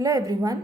Hello everyone.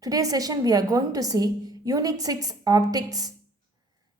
Today's session we are going to see Unit 6 Optics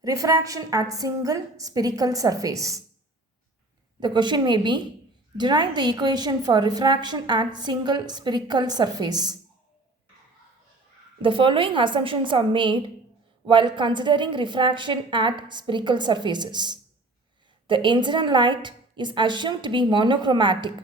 Refraction at Single Spherical Surface. The question may be derive the equation for refraction at single spherical surface. The following assumptions are made while considering refraction at spherical surfaces. The incident light is assumed to be monochromatic,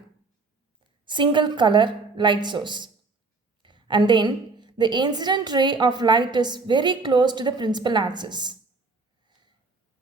single color light source. And then the incident ray of light is very close to the principal axis.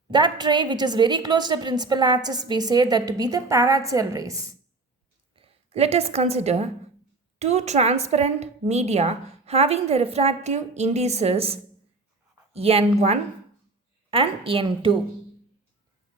That ray which is very close to the principal axis, we say that to be the paraxial rays. Let us consider two transparent media having the refractive indices N1 and N2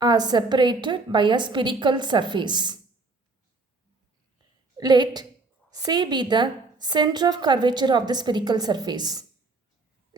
are separated by a spherical surface. Let C be the center of curvature of the spherical surface.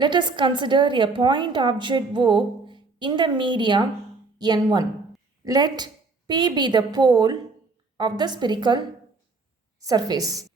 Let us consider a point object O in the medium N1. Let P be the pole of the spherical surface.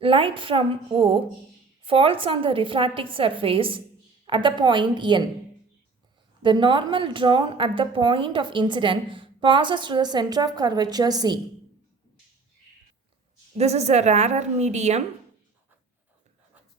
Light from O falls on the refracting surface at the point N. The normal drawn at the point of incident passes through the center of curvature C. This is a rarer medium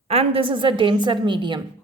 and this is a denser medium.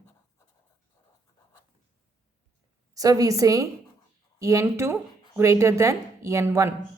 So we say N2 greater than N1.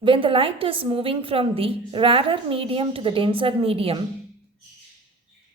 When the light is moving from the rarer medium to the denser medium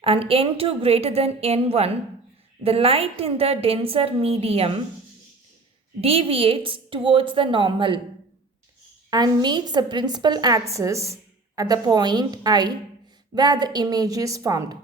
and N2 greater than N1, the light in the denser medium deviates towards the normal and meets the principal axis at the point I where the image is formed.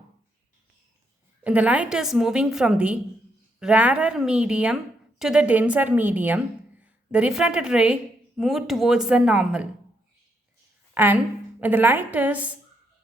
When the light is moving from the rarer medium to the denser medium, the refracted ray moves towards the normal. And when the light is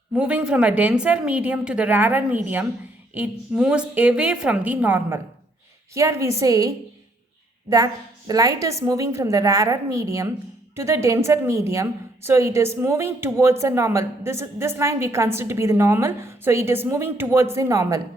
moving from a denser medium to the rarer medium, it moves away from the normal. Here we say that the light is moving from the rarer medium to the denser medium, so it is moving towards the normal. This line we consider to be the normal, so it is moving towards the normal.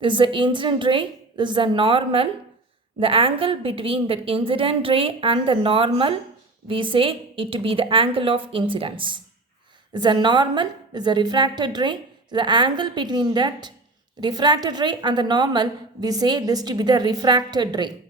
This is the incident ray, this is the normal. The angle between the incident ray and the normal, we say it to be the angle of incidence. This is a normal, this is a refracted ray. So the angle between that refracted ray and the normal, we say this to be the refracted ray.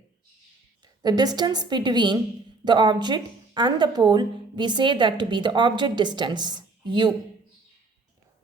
The distance between the object and the pole, we say that to be the object distance, u.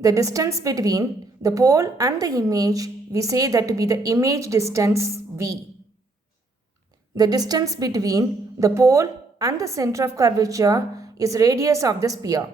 The distance between the pole and the image, we say that to be the image distance v. The distance between the pole and the center of curvature is radius of the sphere.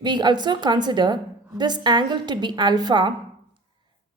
We also consider this angle to be alpha,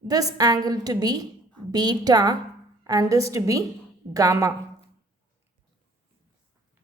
this angle to be beta, and this to be gamma.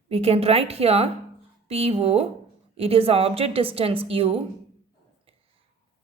We can write here PO, it is the object distance u,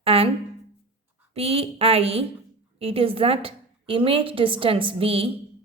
and PI, it is that image distance v.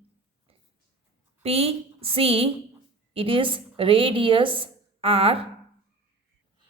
PC, it is radius r.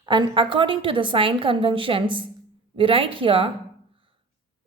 And according to the sign conventions, we write here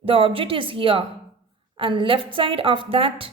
the object is here and left side of that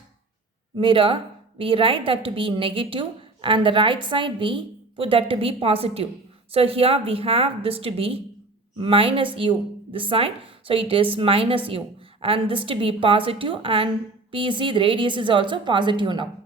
mirror we write that to be negative and the right side we put that to be positive. So here we have this to be minus u this side, so it is minus u, and this to be positive, and PC the radius is also positive now.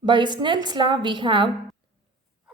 By Snell's law we have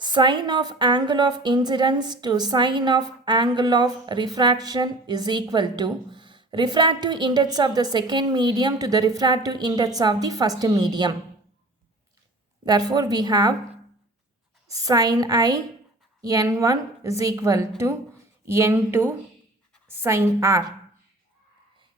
sine of angle of incidence to sine of angle of refraction is equal to refractive index of the second medium to the refractive index of the first medium. Therefore, we have sin I n1 is equal to n2 sin r.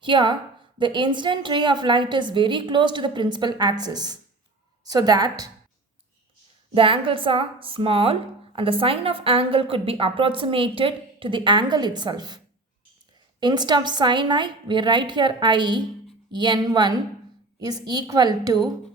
Here, the incident ray of light is very close to the principal axis, so that the angles are small and the sign of angle could be approximated to the angle itself. Instead of sin I, we write here I n1 is equal to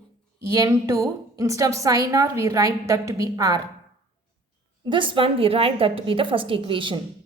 n2. Instead of sin r, we write that to be r. This one we write that to be the first equation.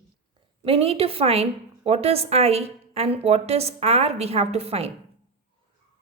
We need to find what is I and what is R we have to find.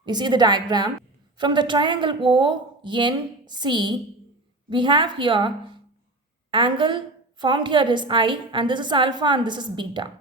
You see the diagram. From the triangle ONC, we have here angle formed here is I and this is alpha and this is beta.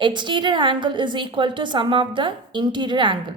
Exterior angle is equal to sum of the interior angle.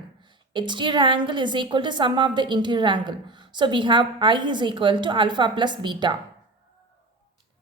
Exterior angle is equal to sum of the interior angle. So we have I is equal to alpha plus beta.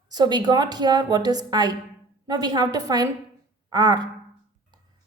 So we got here what is I. Now we have to find R.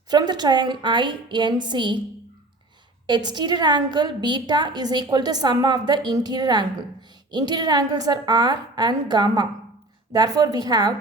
From the triangle INC, exterior angle beta is equal to sum of the interior angle. Interior angles are R and gamma. Therefore we have,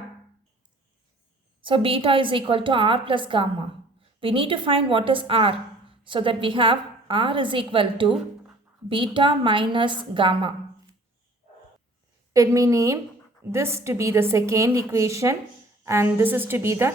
so beta is equal to R plus gamma. We need to find what is R. So that we have R is equal to beta minus gamma. Let me name this to be the second equation and this is to be the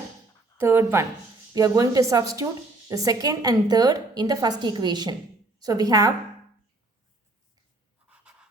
third one. We are going to substitute the second and third in the first equation. So we have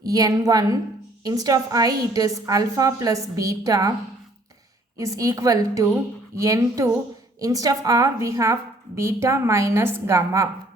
N1 instead of I it is alpha plus beta is equal to N2 instead of R we have beta minus gamma.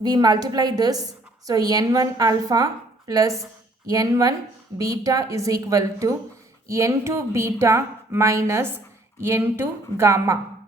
We multiply this, so N1 alpha plus N1 beta is equal to N2 beta minus N2 gamma.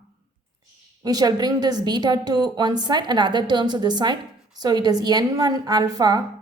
We shall bring this beta to one side and other terms to the side. So it is N1 alpha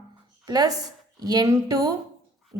plus N2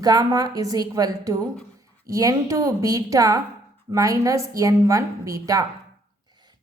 gamma is equal to N2 beta minus N1 beta.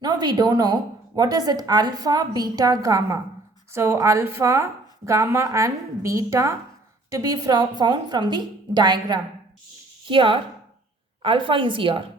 Now we don't know what is it alpha, beta, gamma. So alpha, gamma and beta to be found from the diagram. Here alpha is here.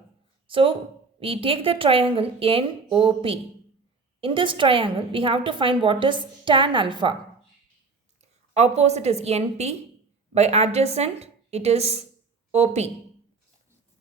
So we take the triangle NOP. In this triangle we have to find what is tan alpha. Opposite is NP. By adjacent it is OP.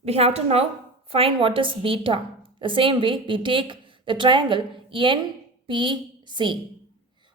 We have to now find what is beta. The same way we take the triangle NPC.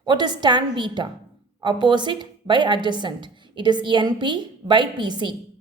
What is tan beta? Opposite by adjacent. It is NP by PC.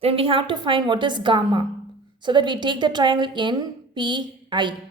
Then we have to find what is gamma. So that we take the triangle NPI.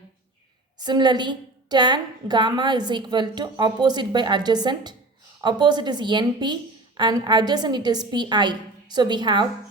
Similarly, tan gamma is equal to opposite by adjacent. Opposite is NP and adjacent it is PI. So we have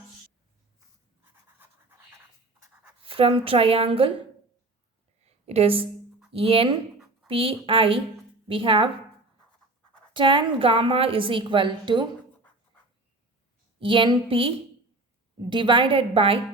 from triangle it is NPI, we have tan gamma is equal to NP divided by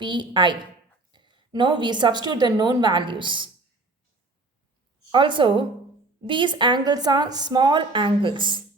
PI. Now we substitute the known values. Also, these angles are small angles.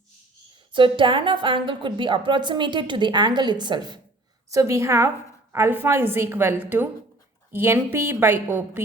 So tan of angle could be approximated to the angle itself. So we have alpha is equal to NP by OP,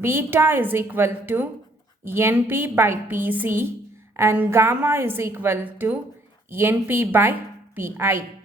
beta is equal to NP by PC and gamma is equal to NP by PI.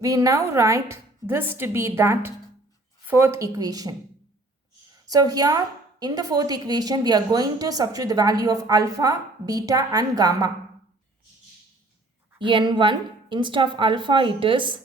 We now write this to be that fourth equation. So here in the fourth equation we are going to substitute the value of alpha, beta and gamma. N1 instead of alpha it is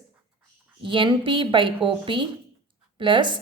NP by OP plus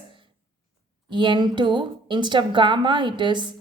N2 instead of gamma it is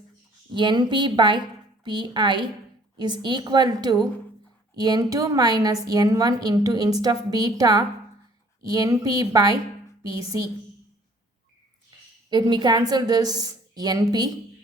NP by PI is equal to N2 minus N1 into instead of beta NP by PC. Let me cancel this NP.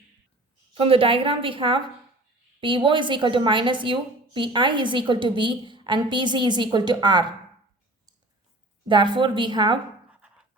From the diagram we have PO is equal to minus U, PI is equal to B and PC is equal to R. Therefore, we have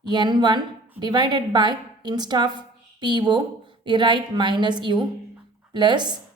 N1 divided by instead of PO, we write minus U plus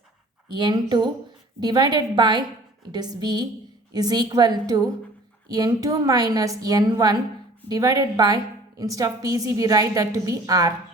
N2 divided by it is V is equal to N2 minus N1 divided by instead of PC we write that to be R.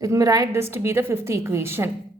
Let me write this to be the fifth equation.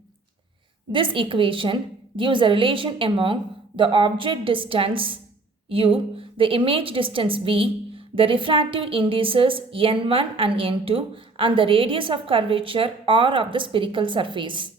This equation gives a relation among the object distance U, the image distance V, the refractive indices N1 and N2 and the radius of curvature R of the spherical surface.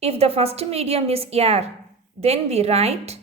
If the first medium is air, then we write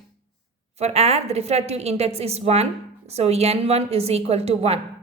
for air the refractive index is 1, so N1 is equal to 1.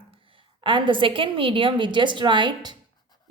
And the second medium, we just write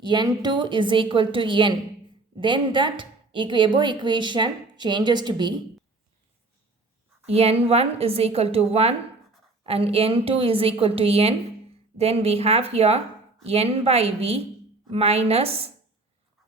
n2 is equal to n. Then that above equation changes to be n1 is equal to 1 and n2 is equal to n. Then we have here n by v minus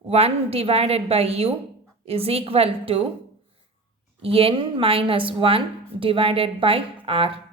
1 divided by u is equal to n minus 1 divided by r.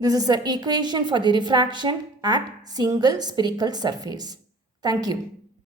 This is the equation for the refraction at single spherical surface. Thank you.